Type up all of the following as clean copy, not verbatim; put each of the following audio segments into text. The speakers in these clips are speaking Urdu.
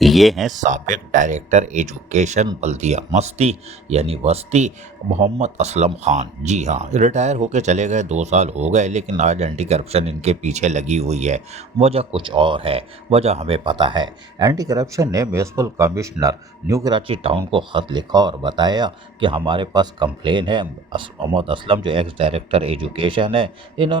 یہ ہیں سابق ڈائریکٹر ایجوکیشن بلدیہ مستی یعنی بستی محمد اسلم خان۔ جی ہاں، ریٹائر ہو کے چلے گئے، 2 سال ہو گئے، لیکن آج اینٹی کرپشن ان کے پیچھے لگی ہوئی ہے۔ وجہ کچھ اور ہے، وجہ ہمیں پتہ ہے۔ اینٹی کرپشن نے municipal commissioner new Karachi town کو خط لکھا اور بتایا کہ ہمارے پاس کمپلین ہے۔ محمد اسلم جو ایکس ڈائریکٹر ایجوکیشن ہے، انہوں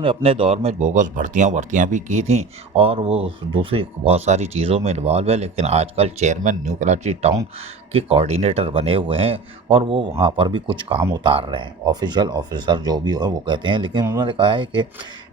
نے اپنے دور میں بوگس بھرتیاں بھی کی تھیں اور وہ دوسری بہت ساری چیزوں میں انوالو ہے، لیکن آج کل چیئرمین نیو کراچی ٹاؤن کے کوآرڈینیٹر بنے ہوئے ہیں اور وہ وہاں پر بھی کچھ کام اتار رہے ہیں۔ آفیشیل آفیسر جو بھی ہے وہ کہتے ہیں، لیکن انہوں نے کہا ہے کہ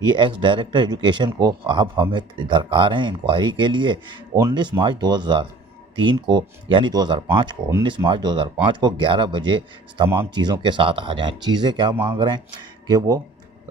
یہ ایکس ڈائریکٹر ایجوکیشن کو آپ ہمیں درکار ہیں انکوائری کے لیے۔ 19 مارچ 2003 کو یعنی 2005 کو 19 مارچ 2005 کو 11 بجے تمام چیزوں کے ساتھ آ جائیں۔ چیزیں کیا مانگ رہے ہیں کہ وہ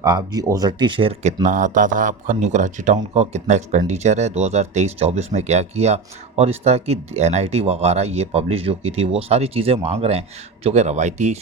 آپ جی اوزٹی شیئر کتنا آتا تھا آپ کا نیو کراچی ٹاؤن کا، کتنا ایکسپینڈیچر ہے 2023-24 میں کیا کیا، اور اس طرح کی NIT وغیرہ یہ پبلش جو کی تھی وہ ساری چیزیں مانگ رہے ہیں جو کہ روایتی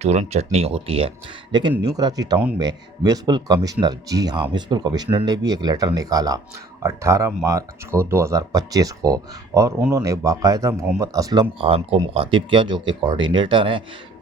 چورن چٹنی ہوتی ہے۔ لیکن نیو کراچی ٹاؤن میں میونسپل کمشنر، جی ہاں میونسپل کمشنر نے بھی ایک لیٹر نکالا 18 مارچ 2025 کو، اور انہوں نے باقاعدہ محمد اسلم خان کو مخاطب کیا جو کہ کوآرڈینیٹر ہیں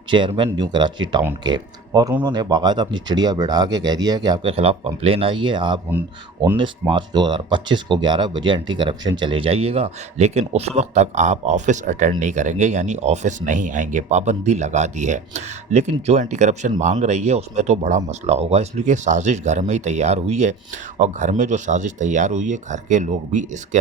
چیئرمین نیو کراچی ٹاؤن کے، اور انہوں نے باقاعدہ اپنی چڑیا بڑھا کے کہہ دیا ہے کہ آپ کے خلاف کمپلین آئی ہے، آپ 19 مارچ 2025 کو 11 بجے اینٹی کرپشن چلے جائیے گا، لیکن اس وقت تک آپ آفس اٹینڈ نہیں کریں گے، یعنی آفس نہیں آئیں گے، پابندی لگا دی ہے۔ لیکن جو اینٹی کرپشن مانگ رہی ہے اس میں تو بڑا مسئلہ ہوگا، اس لیے کہ سازش گھر میں ہی تیار ہوئی ہے، اور گھر میں جو سازش تیار ہوئی ہے گھر کے لوگ بھی اس کے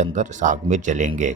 اندر اس آگ میں جلیں گے۔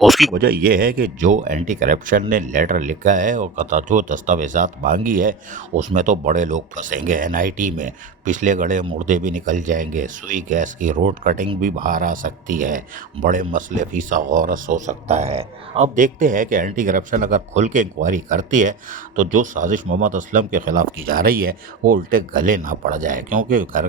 اس کی وجہ یہ ہے کہ جو اینٹی کرپشن نے لیٹر لکھا ہے اور جو دستاویزات مانگی ہے اس میں تو بڑے لوگ پھنسیں گے NIT میں، پچھلے گڑے مردے بھی نکل جائیں گے، سوئی گیس کی روڈ کٹنگ بھی باہر آ سکتی ہے، بڑے مسئلے فیسا غورس ہو سکتا ہے۔ اب دیکھتے ہیں کہ اینٹی کرپشن اگر کھل کے انکوائری کرتی ہے تو جو سازش محمد اسلم کے خلاف کی جا رہی ہے وہ الٹے گلے نہ پڑ جائے، کیونکہ گھر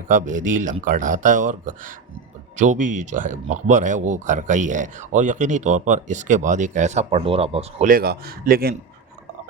کا بھیدی لنکا ڈھاتا ہے، اور جو بھی جو ہے مقبر ہے وہ گھر کا ہی ہے، اور یقینی طور پر اس کے بعد ایک ایسا پنڈورا باکس کھلے گا۔ لیکن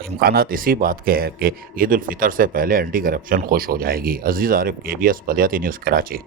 امکانات اسی بات کے ہیں کہ عید الفطر سے پہلے اینٹی کرپشن خوش ہو جائے گی۔ عزیز عارف، KBS پدیاتی نیوز کراچی۔